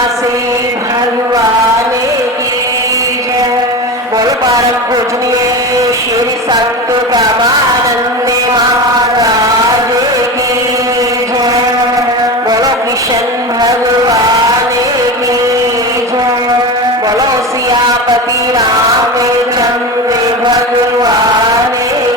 काशी भगवान की जय। बोलो परम पूजनीय श्री संत ब्रह्मानंद महाराज की जय। बोलो कृष्ण भगवान की जय। बोलो सियापति रामचंद्र भगवान की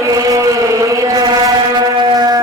जय।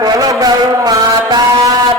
बोलो गौ माता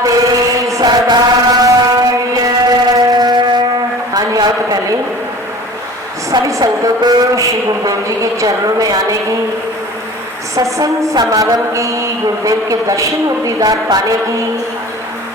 तेरी सदा पहले सभी संतों को श्री गुरुदेव जी के चरणों में आने की, सत्संग समागम की, गुरुदेव के दर्शन और दीदार पाने की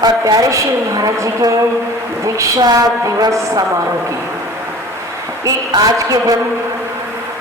और प्यारे श्री महाराज जी के दीक्षा दिवस समारोह की कि आज के दिन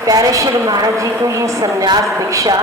प्यारे श्री महाराज जी को ये संन्यास दीक्षा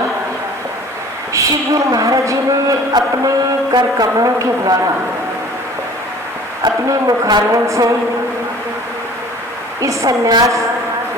श्री गुरु महाराज जी ने अपने कर कमलों के द्वारा अपने मुखारविंद से इस संन्यास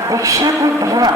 दीक्षा को दिया।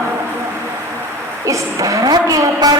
इस धरा के ऊपर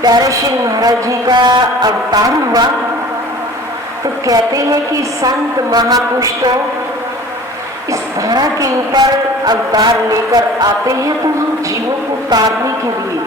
प्यारे श्री महाराज जी का अवतार हुआ। तो कहते हैं कि संत महापुरुष तो इस धरा के ऊपर अवतार लेकर आते हैं तो हम जीवों को तारने के लिए,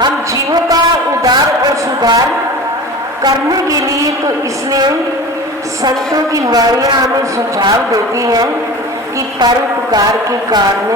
हम जीवों का उद्धार और सुधार करने के लिए। तो इसलिए संतों की वाणियां हमें सुझाव देती हैं कि परोपकार के कारण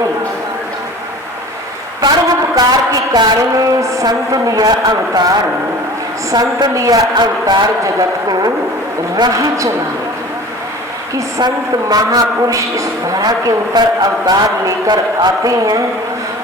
संत लिया अवतार, संत लिया अवतार जगत को राह चला। कि संत महापुरुष इस धरा के ऊपर अवतार लेकर आते हैं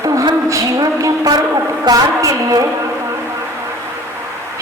तो हम जीवों के परोपकार के लिए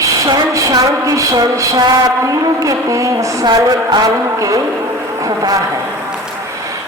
शहंशाह की शहंशाह, पीरों के पीर, सारे आलम के खुदा है।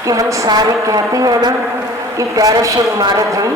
कि हम सारे कहते हैं ना कि प्यारे श्री महाराज जी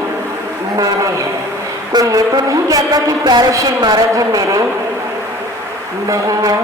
मेरे हैं। कोई ये तो नहीं कहता कि प्यारे श्री महाराज जी मेरे नहीं है।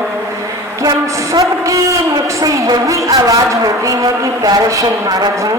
कि हम सबकी मुख से यही आवाज होती है कि प्यारे श्री महाराज जी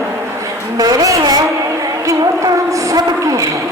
मेरे हैं। कि वो तो हम सबके हैं।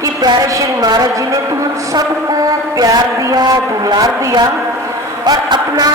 कि प्यारे श्री महाराज जी ने तो हम सबको प्यार दिया, दुलार दिया और अपना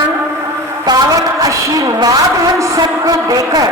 पावन आशीर्वाद हम सबको देकर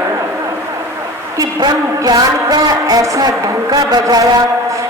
कि ब्रह्म ज्ञान का ऐसा डंका बजाया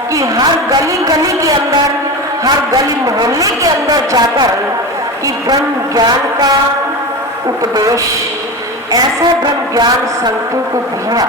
कि हर गली गली के अंदर, हर गली मोहल्ले के अंदर जाकर कि ब्रह्म ज्ञान का उपदेश, ऐसा ब्रह्म ज्ञान संतों को दिया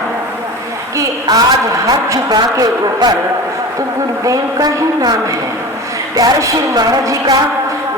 कि आज हर जुबा के ऊपर तो गुरुदेव का ही नाम है, प्यारे श्री महाराज जी का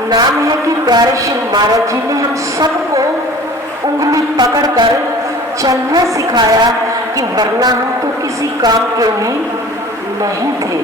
नाम है। कि प्यारे श्री महाराज जी ने हम सबको उंगली पकड़कर चलना सिखाया। कि वरना हम तो किसी काम के भी नहीं थे।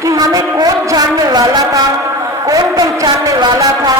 कि हमें कौन जानने वाला था, कौन पहचानने वाला था।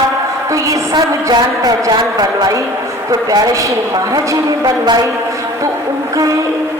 तो ये सब जान पहचान बनवाई तो प्यारे श्री महाराज जी ने बनवाई। तो उनके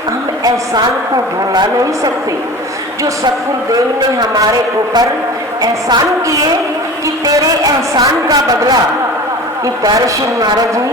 हम एहसान को भुला नहीं सकते। जो सतगुरुदेव ने हमारे ऊपर एहसान किए कि तेरे एहसान का बदला, कि प्यारे श्री महाराज जी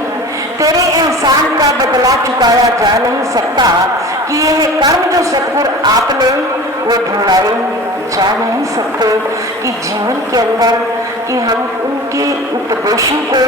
तेरे एहसान का बदला चुकाया जा नहीं सकता। कि यह कर्म जो सतगुरु आपने वो भुलाए जा नहीं सकते। कि जीवन के अंदर कि हम उनके उपदेशों को,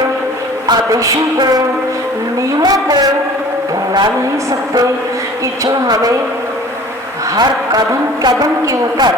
आदेशों को, नियमों को भुला नहीं सकते। कि जो हमें हर कदम कदम के ऊपर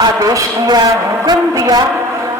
आदेश दिया, हुक्म दिया।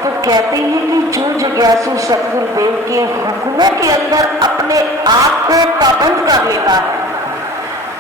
तो कहते हैं कि जो जिज्ञासु सतगुरुदेव के हुक्मों के अंदर अपने आप को पाबंद कर लेता है,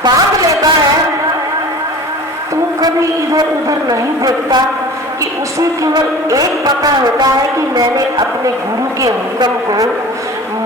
बांध लेता है, तो कभी इधर उधर नहीं देखता। कि उसे केवल एक पता होता है कि मैंने अपने गुरु के हुक्म को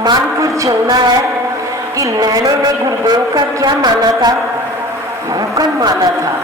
मानकर चलना है। कि नैने ने गुरुदेव का क्या माना था? हुक्म माना था।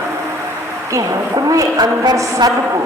कि हुक्म अंदर सबको,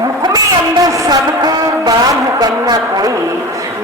हुक्मे अंदर सबको बार हुक्म ना कोई,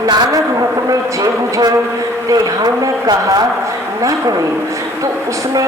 नानक हुक्मे जे बुझे ते हमने कहा ना कोई। तो उसने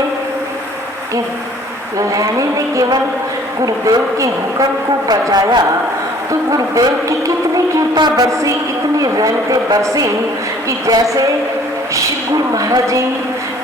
कि लहने ने केवल गुरुदेव के हुक्म को बजाया तो गुरुदेव की कितनी कृपा बरसी, इतनी रहमतें बरसी कि जैसे श्री गुरु महाराज जी,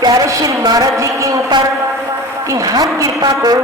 प्यारे श्री महाराज जी के ऊपर कि हर कृपा को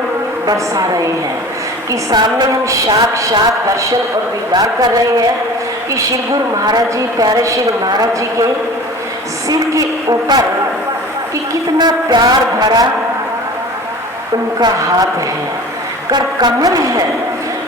बरसा रहे हैं। कि सामने हम साक्षात दर्शन और दीदार कर रहे हैं कि श्री गुरु महाराज जी, प्यारे श्री महाराज जी के सिर के ऊपर कि कितना प्यार भरा उनका हाथ है, कर कमल है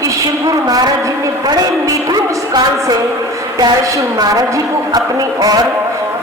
कि श्री गुरु महाराज जी ने बड़े मीठी मुस्कान से प्यारे श्री महाराज जी को अपनी ओर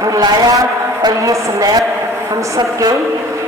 बुलाया। और ये स्नैप हम सबके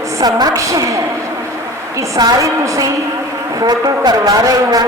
समक्ष है कि सारे तुसी फोटो करवा रहे हो,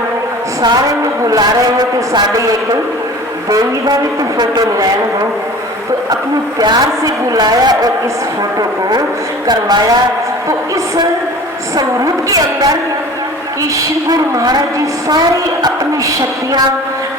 सारे में बुला रहे हो कि साढ़े एक देवी का भी तो फोटो लैन हो, तो अपने प्यार से बुलाया और इस फोटो को करवाया। तो इस स्वरूप के अंदर कि श्री गुरु महाराज जी सारी अपनी शक्तियां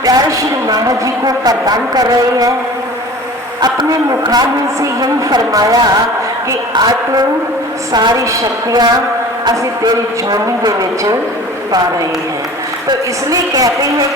प्यारे श्री महाराज जी को प्रदान कर रहे हैं। अपने मुखारबिंद से यही फरमाया कि आज तो सारी शक्तियां असी तेरी झोली के विच पा रहे हैं। तो इसलिए कहते हैं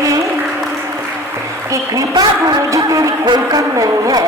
कि कृपा गुरु जी तेरी कोई कम नहीं है,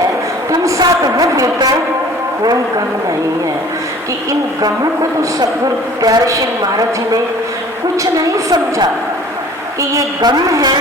तुम साथ हो फिर तो कोई गम नहीं है। कि इन गमों को तो सतगुरु प्यारे श्री महाराज जी ने कुछ नहीं समझा कि ये गम है।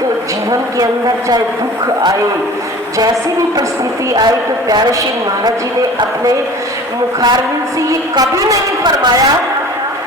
तो जीवन के अंदर चाहे दुख आए, जैसी भी परिस्थिति आई, तो प्यारे श्री महाराज जी ने अपने मुखारबिंद से ये कभी नहीं फरमाया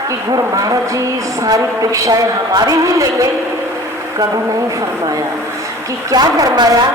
कि गुरु महाराज जी सारी परीक्षाएं हमारी ही लेंगे, कभी नहीं फरमाया। कि क्या फरमाया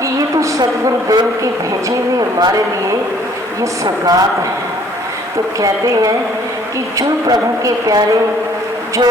कि ये तो सतगुरु देव के भेजे हुए हमारे लिए ये सौगात है। तो कहते हैं कि जो प्रभु के प्यारे, जो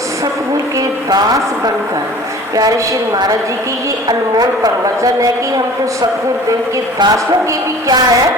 सतगुरु के दास बनकर प्यारे श्री महाराज जी की ये अनमोल प्रवचन है कि हम तो सतगुरु देव के दासों की भी क्या है,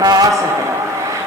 दास है।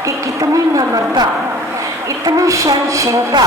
कि कितनी नम्रता, इतनी सहनशीलता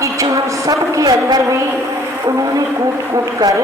कि जो हम सब के अंदर भी उन्होंने कूट कूट कर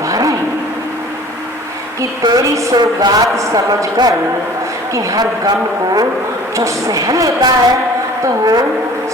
भरी। कि तेरी सौगात समझकर कि हर गम को जो सह लेता है तो वो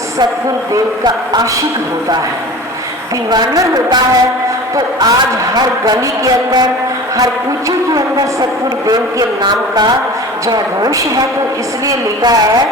सतगुरु देव का आशिक होता है, दीवाना होता है। तो आज हर गली के अंदर, हर कूचे के अंदर सतगुरु देव के नाम का जयघोष है। तो इसलिए लिखा है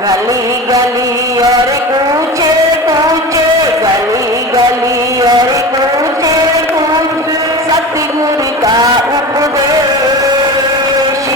गली गली और कूचे कूचे, गली गली और कूचे कूचे सतगुरु का उपदेश,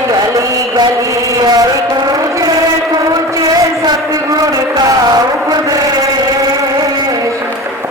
गली गली और कूचे कूचे सतगुरु का उपदेश।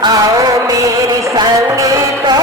आओ मेरी संगी तो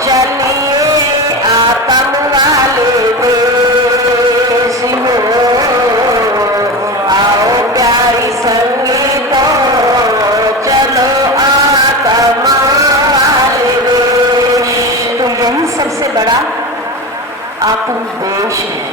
चलिए आत्म वाले देश हो, आओ प्यारी संगी तो चलो आत्मा वाले देश। तो यही सबसे बड़ा आत्मदेश है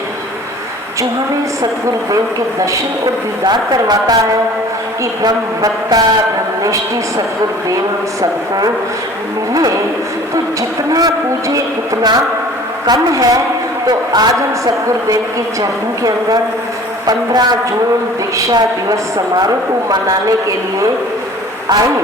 जो हमें सतगुरु देव के दर्शन और दीदार करवाता है। कि ब्रह्म वक्ता ब्रह्मनिष्ठी सतगुरु देव हम सबको मिले तो जितना पूजे उतना कम है। तो आज हम सतगुरु देव के चरणों के अंदर 15 जून दीक्षा दिवस समारोह को मनाने के लिए आए।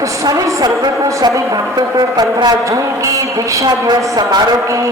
तो सभी संतों को, सभी भक्तों को 15 जून की दीक्षा दिवस समारोह की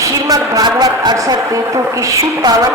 श्रीमद् भागवत 68 तीर्थों की शुभ पावन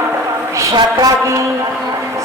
यात्रा की,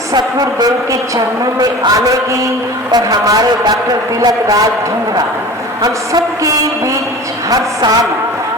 सतगुरु देव के चरणों में आने की और हमारे डॉक्टर तिलक राज ढूंढरा हम सबके बीच हर साल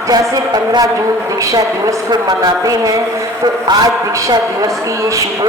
जैसे 15 जून दीक्षा दिवस को मनाते हैं। तो आज दीक्षा दिवस की ये शुभ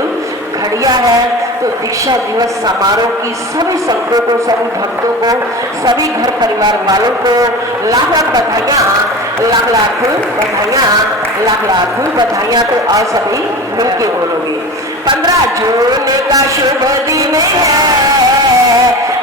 घड़िया है। तो दीक्षा दिवस समारोह की सभी संतों को, सभी भक्तों को, सभी घर परिवार वालों को लाख लाख बधाइयाँ, लाख लाख बधाइयाँ, लाख लाख बधाइयाँ। तो और सभी मिलके बोलोगे। 15 जून का शुभ दिन है,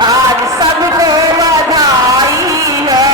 आज सबको बधाई है।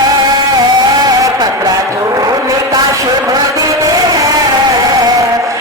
15 जून का शुभ दिन है,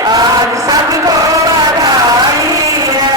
आज सबको बधाई है।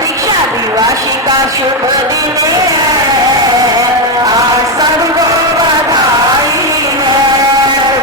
दीक्षा दिवस का शुभ दिन है, आज सबको बधाई है।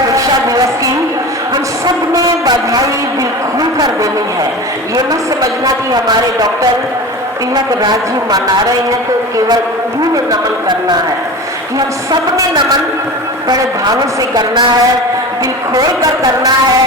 दीक्षा दिवस की हम सब ने बधाई दिल खोल कर देनी है। ये मत समझना कि हमारे डॉक्टर तिलक राज जी मना रहे हैं तो केवल उन्हें नमन करना है। कि हम सब ने नमन बड़े भावों से करना है, दिल खोल कर करना है।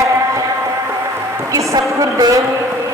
कि सतगुरु देव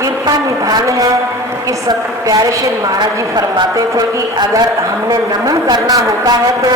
कृपा निधान है। कि सब प्यारे श्री महाराज जी फरमाते थे कि अगर हमने नमन करना होता है तो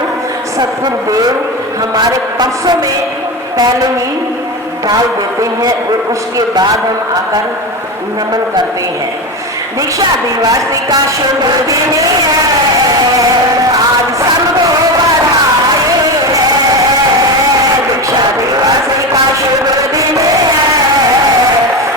सतगुरु देव हमारे परसों में पहले ही डाल देते हैं और उसके बाद हम आकर नमन करते हैं। दीक्षा दिवस का शुभ दिन है, आज सबको बधाई है। दीक्षा दिवस का शुभ दिन है,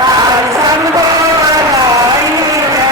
आज सबको बधाई है।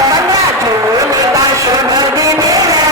15 जून का शुभ दिन है,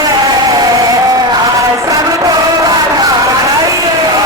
आज सबको बधाई है।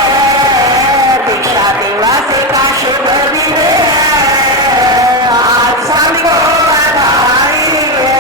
दीक्षा दिवस का शुभ दिन है, आज सबको बधाई है।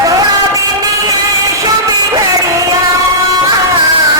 सोहागिनी शुभ घड़ियां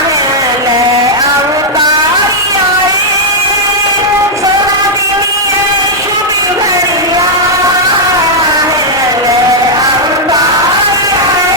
हैं, ले अवतारी आई। सोहागिनी शुभ घड़ियां हैं, ले अवतारी आई।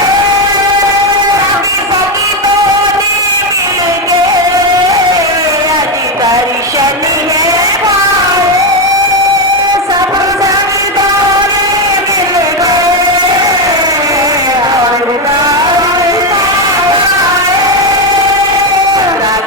सभी बोली मिल गए, अजी दर्शन है पाए। सब सभी बोली मिल गए और दीदार पाए।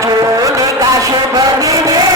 जून का शुभ दिन है,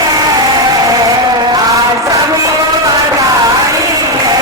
आज सबको बधाई है।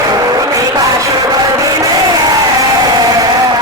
जून का शुभ दिन है,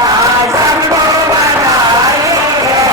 आज सबको बधाई है।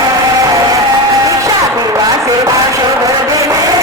दीक्षा दिवस का शुभ दिन है,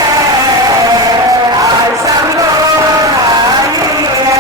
आज सबको बधाई है।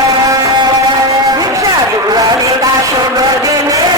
दीक्षा दिवस का शुभ दिन है,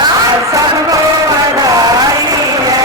आज सबको बधाई है।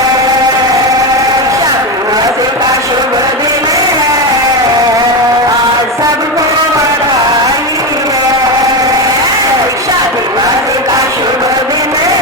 दीक्षा दिवस का शुभ दिन है, आज सबको बधाई है। दीक्षा दिवस का शुभ दिन है,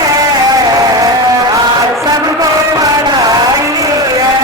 आज सबको बधाई है।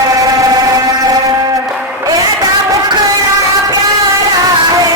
एदा मुखड़ा प्यारा है,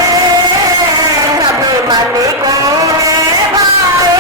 सब मन को है भाए।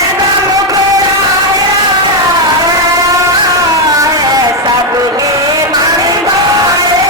एदा मुखड़ा प्यारा है, सबने मन भाए।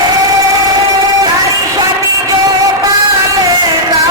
दर्शन जो पालेगा,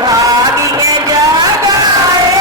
भाग्य जगाए।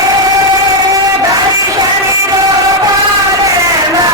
दर्शन जो पालेगा,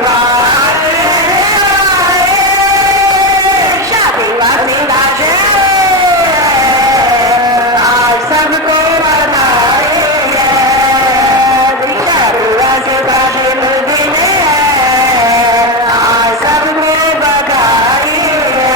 भाग्य जगाए। शादी का जय, आज सबको बधाई है। दीक्षा दिवस का शुभ दिन है, आज सबको बधाई है।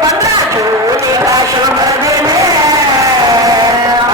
15 जून का शुभ दिन है,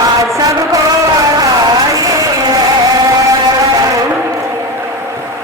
आज सबको बधाई है।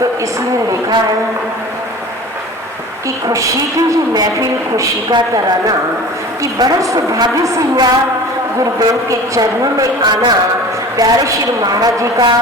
तो इसमें लिखा है कि खुशी की जो महफिल, खुशी का तराना, कि बड़ा सौभाग्य से हुआ गुरुदेव के चरणों में आना, प्यारे श्री महाराज जी का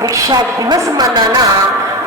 दीक्षा दिवस मनाना।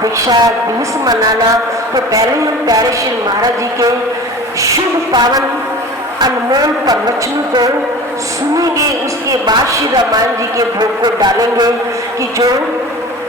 दीक्षा दिवस मनाना तो पहले हम प्यारे श्री महाराज जी के शुभ पावन अनमोल प्रवचनों को सुनेंगे। उसके बाद श्री रामायण जी के भोग को डालेंगे, कि जो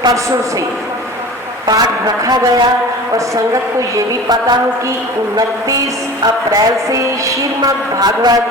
परसों से पाठ रखा गया और संगत को ये भी पता हो कि 29 अप्रैल से श्रीमद् भागवत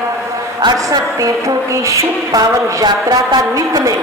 68 तीर्थों की शुभ पावन यात्रा का नित्य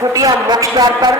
कुटिया मोक्षद्वार पर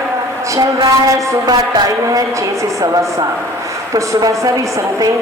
चल रहा है। सुबह टाइम है 6 से 7:15। तो सुबह सभी संगतें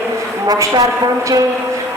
मोक्षद्वार पहुंचे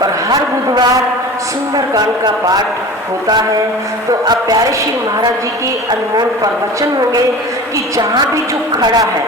और हर बुधवार सुंदरकांड का पाठ होता है। तो अब प्यारे श्री महाराज जी के अनमोल प्रवचन होंगे कि जहां भी जो खड़ा है,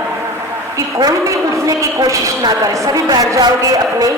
कि कोई भी उठने की कोशिश ना करे, सभी बैठ जाओगे अपने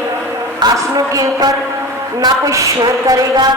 आसनों के ऊपर, ना कोई शोर करेगा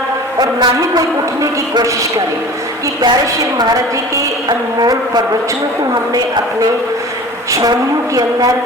और ना ही कोई उठने की कोशिश करे। कि प्यारे श्री महाराज जी के अनमोल प्रवचनों को हमने अपने झोलियों के अंदर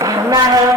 भरना है,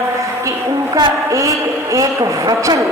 कि उनका एक एक वचन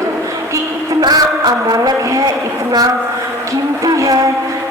कि इतना अमोलक है, इतना कीमती है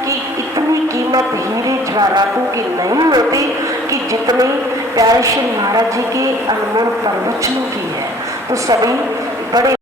कि इतनी कीमत हीरे जवाहरातों की नहीं होती कि जितने प्यारे श्री महाराज जी के अनमोल प्रवचनों की है। तो सभी बड़े